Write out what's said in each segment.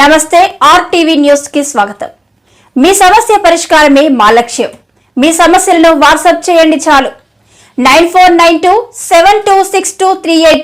నమస్తే RTV news కి స్వాగతం. మీ సమస్య పరిష్కారమే మా లక్ష్యం. మీ సమస్యలను వాట్సాప్ చేయండి చాలు. 9492726238.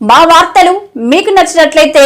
మా వార్తలు మీకు నచ్చినట్లయితే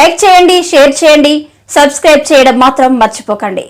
లైక్ చేయండి, షేర్ చేయండి, సబ్స్క్రైబ్ చేయడం మాత్రం మర్చిపోకండి.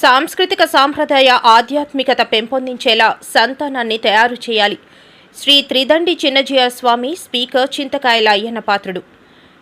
సాంస్కృతిక సాంప్రదాయ ఆధ్యాత్మికత పెంపొందించేలా సంతానాన్ని తయారు చేయాలి. శ్రీ త్రిదండి చిన్నజీయ స్వామి స్పీకర్ చింతకాయల అయ్యన్న పాత్రుడు.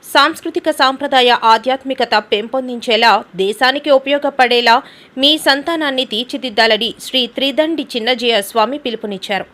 సాంస్కృతిక సాంప్రదాయ ఆధ్యాత్మికత పెంపొందించేలా, దేశానికి ఉపయోగపడేలా మీ సంతానాన్ని తీర్చిదిద్దాలని శ్రీ త్రిదండి చిన్నజీయ స్వామి పిలుపునిచ్చారు.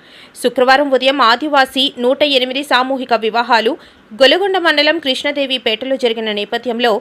శుక్రవారం ఉదయం ఆదివాసీ 108 సామూహిక వివాహాలు గొలుగొండ మండలం కృష్ణదేవిపేటలో జరిగిన నేపథ్యంలో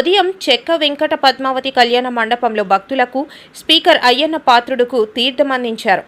ఉదయం చెక్క వెంకట పద్మావతి కళ్యాణ మండపంలో భక్తులకు స్పీకర్ అయ్యన్న పాత్రుడుకు తీర్థం అందించారు.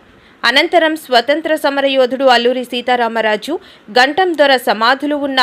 అనంతరం స్వతంత్ర సమరయోధుడు అల్లూరి సీతారామరాజు, గంటం దొర సమాధులు ఉన్న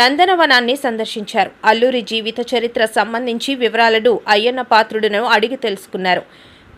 నందనవనాన్ని సందర్శించారు. అల్లూరి జీవిత చరిత్ర సంబంధించి వివరాలను అయ్యన్న పాత్రుడును అడిగి తెలుసుకున్నారు.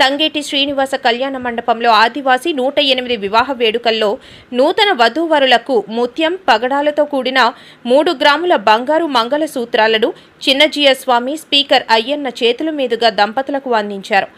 తంగేటి శ్రీనివాస కళ్యాణ మండపంలో ఆదివాసీ 108 వివాహ వేడుకల్లో నూతన వధూవరులకు ముత్యం, పగడాలతో కూడిన 3 గ్రాముల బంగారు మంగళ సూత్రాలను చిన్నజీయ స్వామి స్పీకర్ అయ్యన్న చేతుల మీదుగా దంపతులకు అందించారు.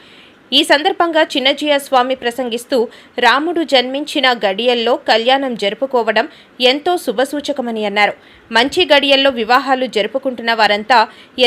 ఈ సందర్భంగా చిన్నజీయ స్వామి ప్రసంగిస్తూ, రాముడు జన్మించిన గడియల్లో కళ్యాణం జరుపుకోవడం ఎంతో శుభసూచకమని అన్నారు. మంచి గడియల్లో వివాహాలు జరుపుకుంటున్న వారంతా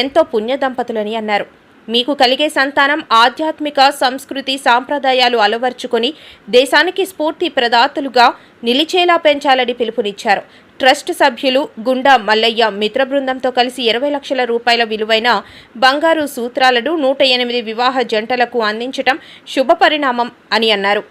ఎంతో పుణ్య దంపతులని అన్నారు. మీకు కలిగే సంతానం ఆధ్యాత్మిక సంస్కృతి సాంప్రదాయాలు అలవర్చుకొని దేశానికి స్ఫూర్తి ప్రదాతలుగా నిలిచేలా పెంచాలని పిలుపునిచ్చారు. ట్రస్ట్ సభ్యులు గుండా మల్లయ్య మిత్ర బృందంతో కలిసి 20 లక్షల రూపాయల విలువైన బంగారు సూత్రాలను 108 వివాహ జంటలకు అందించడం శుభపరిణామం అని అన్నారు.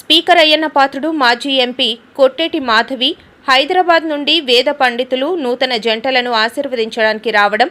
స్పీకర్ అయ్యన్న పాత్రుడు, మాజీ ఎంపీ కొట్టేటి మాధవి, హైదరాబాద్ నుండి వేద పండితులు నూతన జంటలను ఆశీర్వదించడానికి రావడం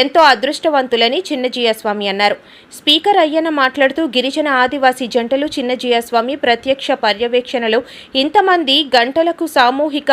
ఎంతో అదృష్టవంతులని చిన్నజీయ స్వామి అన్నారు. స్పీకర్ అయ్యన్న మాట్లాడుతూ, గిరిజన ఆదివాసీ జంటలు చిన్నజీయ స్వామి ప్రత్యక్ష పర్యవేక్షణలో ఇంతమంది గంటలకు సామూహిక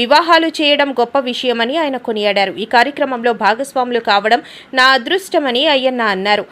వివాహాలు చేయడం గొప్ప విషయమని ఆయన కొనియాడారు. ఈ కార్యక్రమంలో భాగస్వాములు కావడం నా అదృష్టమని అయ్యన్న అన్నారు.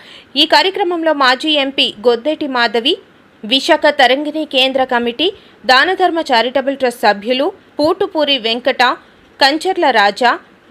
ఈ కార్యక్రమంలో మాజీ ఎంపీ గొద్దేటి మాధవి, విశాఖ తరంగిణి కేంద్ర కమిటీ, దానధర్మ చారిటబుల్ ట్రస్ట్ సభ్యులు పూటుపూరి వెంకట, కంచర్ల రాజా,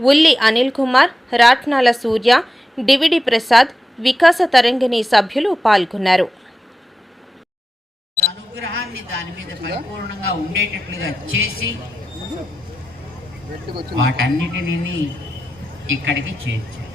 ఉల్లి అనిల్ కుమార్, రాట్నాల సూర్య, డివిడి ప్రసాద్, వికాస తరంగిణి సభ్యులు పాల్గొన్నారు. అనుగ్రహాన్ని దాని మీద పరిపూర్ణంగా ఉండేటట్లుగా చేసి వాటన్నిటిని ఇక్కడికి చేర్చారు.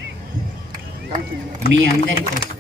మీ అందరి కోసం,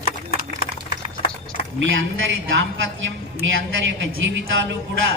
మీ అందరి దాంపత్యం, మీ అందరి యొక్క జీవితాలు కూడా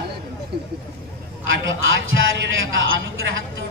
అటు ఆచార్యుల యొక్క అనుగ్రహంతో,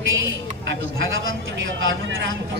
అటు భగవంతుడి యొక్క అనుగ్రహంతో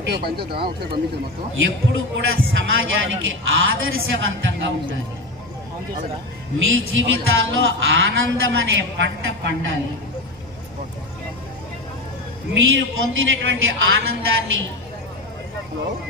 ఎప్పుడు కూడా సమాజానికి ఆదర్శవంతంగా ఉండాలి. మీ జీవితాల్లో ఆనందం అనే పంట పండాలి. మీరు పొందినటువంటి ఆనందాన్ని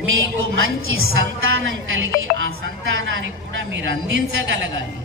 మీకు మంచి సంతానం కలిగి ఆ సంతానానికి కూడా మీరు అందించగలగాలి.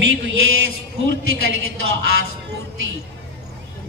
మీకు ఏ స్ఫూర్తి కలిగిందో ఆ స్ఫూర్తి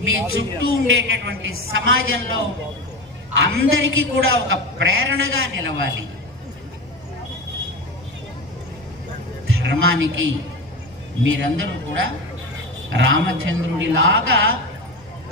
మీ చుట్టూ ఉండేటటువంటి సమాజంలో అందరికీ కూడా ఒక ప్రేరణగా నిలవాలి. ధర్మానికి మీరందరూ కూడా రామచంద్రుడిలాగా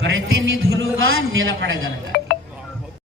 ప్రతినిధులుగా నిలబడగలగాలి.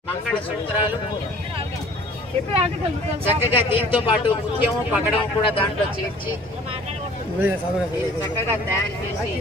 మంగళసూత్రాలు చక్కగా దీంతో పాటు ముత్యము, పగడం కూడా దాంట్లో చేర్చి చక్కగా తయారు చేసి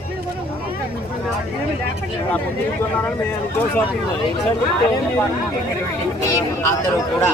అందరూ కూడా.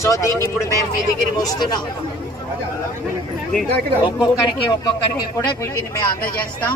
సో దీన్ని ఇప్పుడు మేము మీ దగ్గరికి వస్తున్నాం. ఒక్కొక్కరికి కూడా వీటిని మేము అందజేస్తాం.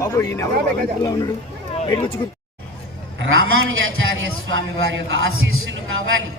రామానుజాచార్య స్వామి వారి యొక్క ఆశీస్సులు కావాలి.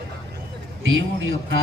దేవుడి యొక్క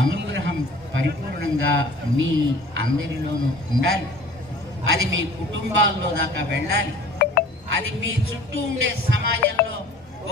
అనుగ్రహం పరిపూర్ణంగా మీ అందరిలోనూ ఉండాలి. అది మీ కుటుంబాల్లో దాకా వెళ్ళాలి. అది మీ చుట్టూ ఉండే సమాజంలో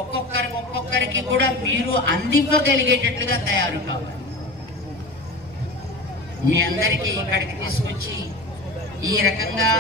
ఒక్కొక్కరికి కూడా మీరు అందివ్వగలిగేటట్లుగా తయారు కావాలి. మీ అందరికీ ఇక్కడికి తీసుకొచ్చి ఈ రకంగా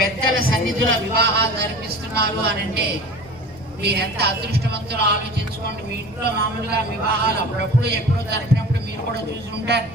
పెద్దల సన్నిధిలో వివాహాలు జరిపిస్తున్నారు అని అంటే మీరెంత అదృష్టవంతులు ఆలోచించుకోండి. మీ ఇంట్లో మామూలుగా వివాహాలు అప్పుడప్పుడు ఎప్పుడో జరిపినప్పుడు మీరు కూడా చూసి ఉంటారు.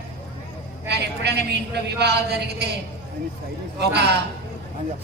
కానీ ఎప్పుడైనా మీ ఇంట్లో వివాహాలు జరిగితే ఒక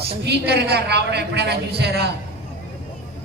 స్పీకర్ గా రావడం ఎప్పుడైనా చూసారా?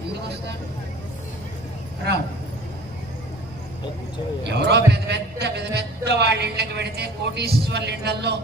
ఎందుకు వస్తారు? రాదు. ఎవరో పెద్ద పెద్ద వాళ్ళ ఇళ్ళకి పెడితే కోటీశ్వర్ల ఇళ్లలో,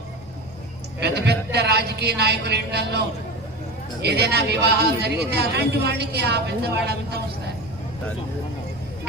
పెద్ద పెద్ద రాజకీయ నాయకుల ఇళ్లలో ఏదైనా వివాహాలు జరిగితే అలాంటి వాళ్ళకి ఆ పెద్దవాళ్ళంతా వస్తారు.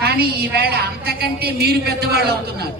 కానీ ఈవేళ అంతకంటే మీరు పెద్దవాళ్ళు అవుతున్నారు.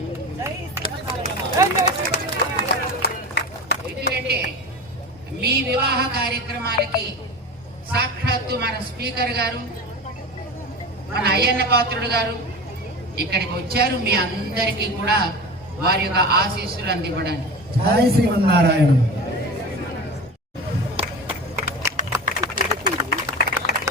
ఎందుకంటే మీ వివాహ కార్యక్రమాలకి సాక్షాత్తు మన స్పీకర్ గారు, మన అయ్యన్న పాత్రుడు గారు ఇక్కడికి వచ్చారు. మీ అందరికీ కూడా వారి యొక్క ఆశీస్సులు అందివ్వడానికి. జై శ్రీమన్నారాయణ.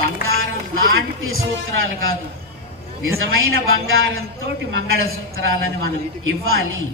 బంగారం లాంటి సూత్రాలు కాదు, నిజమైన బంగారంతో మంగళ సూత్రాలను మనం ఇవ్వాలి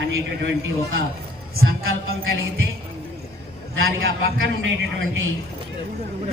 అనేటటువంటి ఒక సంకల్పం కలిగితే దానికి ఆ పక్కన ఉండేటటువంటి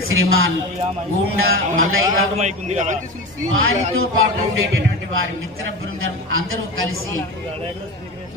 శ్రీమాన్ గూండా మల్లయ్య గారు, వారితో పాటు ఉండేటటువంటి వారి మిత్ర బృందం అందరూ కలిసి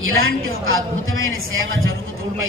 ఇలాంటి ఒక అద్భుతమైన సేవ జరుగుతుంటే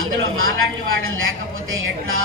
అందులో మాలాంటి వాళ్ళని లేకపోతే ఎట్లా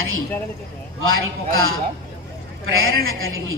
అని వారికి ఒక ప్రేరణ కలిగి,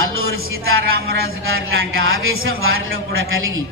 అల్లూరి సీతారామరాజు గారి లాంటి ఆవేశం వారిలో కూడా కలిగి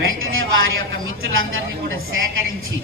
వెంటనే వారి యొక్క మిత్రులందరినీ కూడా సేకరించి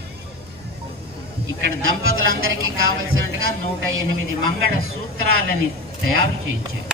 ఇక్కడ దంపతులందరికీ కావలసినట్టుగా 108 మంగళ సూత్రాలని తయారు చేయించారు.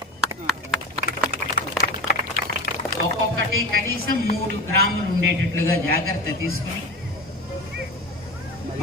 ఒక్కొక్కటి కనీసం 3 గ్రాములు ఉండేటట్లుగా జాగ్రత్త తీసుకుని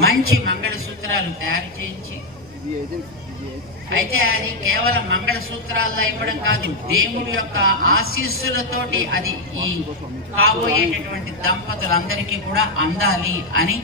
మంచి మంగళ సూత్రాలు తయారు చేయించి, అయితే అది కేవలం మంగళ సూత్రాల్లో ఇవ్వడం కాదు, దేవుడి యొక్క ఆశీస్సులతోటి అది ఈ కాబోయేటటువంటి దంపతులందరికీ కూడా అందాలి అని,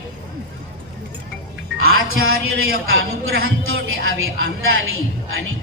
ఆచార్యుల యొక్క అనుగ్రహంతో అవి అందాలి అని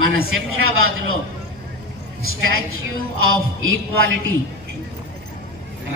మన శంషాబాద్ లో స్టాచ్యూ ఆఫ్ ఈక్వాలిటీ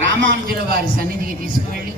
రామానుజుల వారి సన్నిధికి తీసుకువెళ్ళి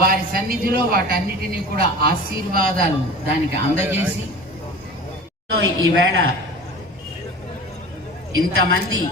వారి సన్నిధిలో వాటన్నిటినీ కూడా ఆశీర్వాదాలు దానికి అందజేసి, ఈవేళ ఇంతమంది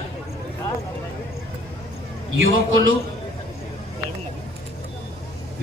యువకులు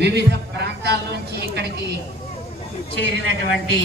వివిధ ప్రాంతాల్లోంచి ఇక్కడికి చేరినటువంటి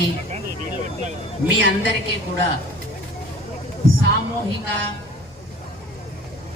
మీ అందరికీ కూడా సామూహిక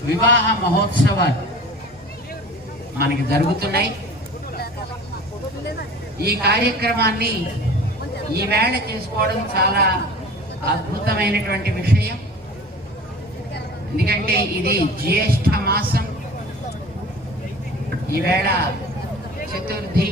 వివాహ మహోత్సవాలు మనకి జరుగుతున్నాయి. ఈ కార్యక్రమాన్ని ఈవేళ చేసుకోవడం చాలా అద్భుతమైనటువంటి విషయం. ఎందుకంటే ఇది జ్యేష్ఠ మాసం, ఈవేళ చతుర్థి,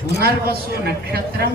పునర్వసు నక్షత్రం,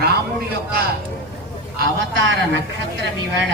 రాముడి యొక్క అవతార నక్షత్రం ఈవేళ.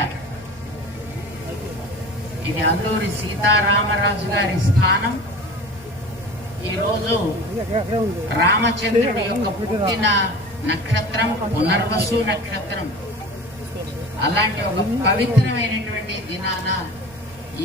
ఇది అల్లూరి సీతారామరాజు గారి స్థానం. ఈరోజు రామచంద్రుడి యొక్క పుట్టిన నక్షత్రం పునర్వసు నక్షత్రం. అలాంటి ఒక పవిత్రమైనటువంటి దినాన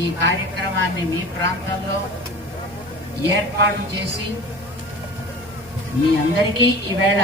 ఈ కార్యక్రమాన్ని మీ ప్రాంతంలో ఏర్పాటు చేసి మీ అందరికీ ఈవేళ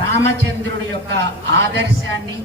రామచంద్రుడి యొక్క ఆదర్శాన్ని,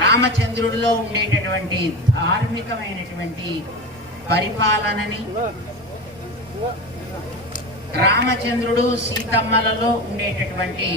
రామచంద్రుడిలో ఉండేటటువంటి ధార్మికమైనటువంటి పరిపాలనని, రామచంద్రుడు సీతమ్మలలో ఉండేటటువంటి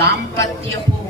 దాంపత్యపు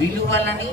విలువలని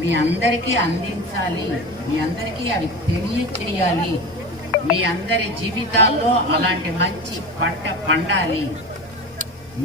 మీ అందరికీ అందించాలి, మీ అందరికీ అవి తెలియచేయాలి. మీ అందరి జీవితాల్లో అలాంటి మంచి పంట పండాలి.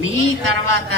మీ తర్వాత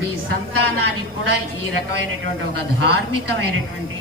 మీ సంతానానికి కూడా ఈ రకమైనటువంటి ఒక ధార్మికమైనటువంటి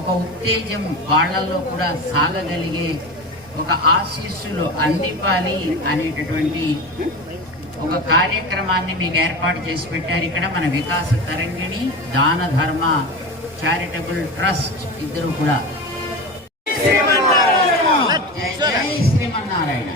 ఒక ఉత్తేజం వాళ్ళల్లో కూడా సాగగలిగే ఒక ఆశీస్సులు అందివ్వాలి అనేటటువంటి ఒక కార్యక్రమాన్ని మీకు ఏర్పాటు చేసి పెట్టారు. ఇక్కడ మన వికాస తరంగిణి దాన ధర్మ చారిటబుల్ ట్రస్ట్ ఇద్దరు కూడా. జై జై శ్రీమన్నారాయణ.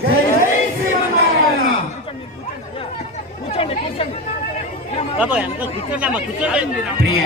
ప్రియ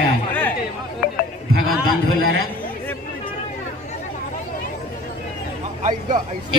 భగవద్బంధువులారా,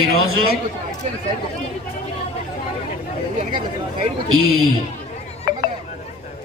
ఈరోజు ఈ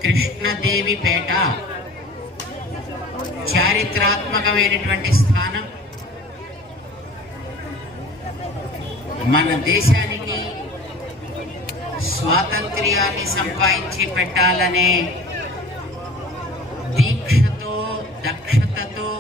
కృష్ణదేవిపేట చారిత్రాత్మకమైనటువంటి స్థానం మన దేశానికి స్వాతంత్ర్యాన్ని సంపాదించి పెట్టాలనే దీక్షతో, దక్షతతో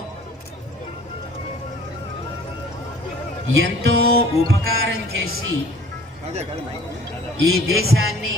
ఎంతో ఉపకారం చేసి ఈ దేశాన్ని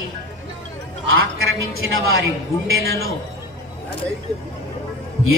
ఆక్రమించిన వారి గుండెలలో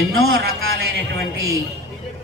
ఎన్నో రకాలైనటువంటి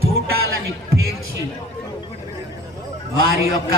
తూటాలని పేర్చి వారి యొక్క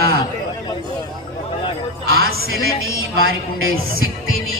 ఆశలని, వారికి ఉండే శక్తిని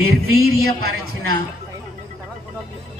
నిర్వీర్యపరచిన